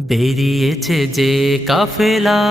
বেরিয়েছে যে কাফেলা,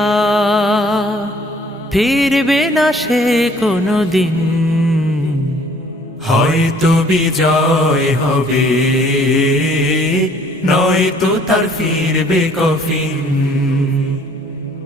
ফিরবে না সে কোনো দিন। হয়তো বিজয় হবে, নয়তো তার ফিরবে কফিন।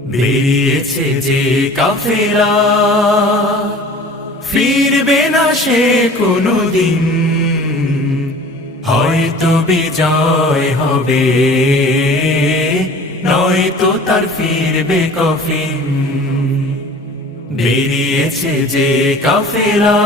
বেরিয়েছে যে কাফেলা, ফিরবে না সে কোনো দিন। হয়তো বিজয় হবে, নয়তো তার ফিরবে কফিন। বেরিয়েছে যে কাফেলা।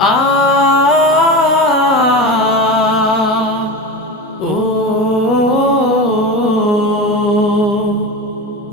আ ও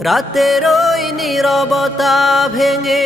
রাতের ওই নীরবতা ভেঙে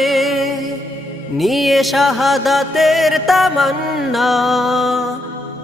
নিয়ে শাহাদাতের তামান্না,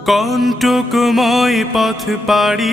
কণ্টকময় পথ পাড়ি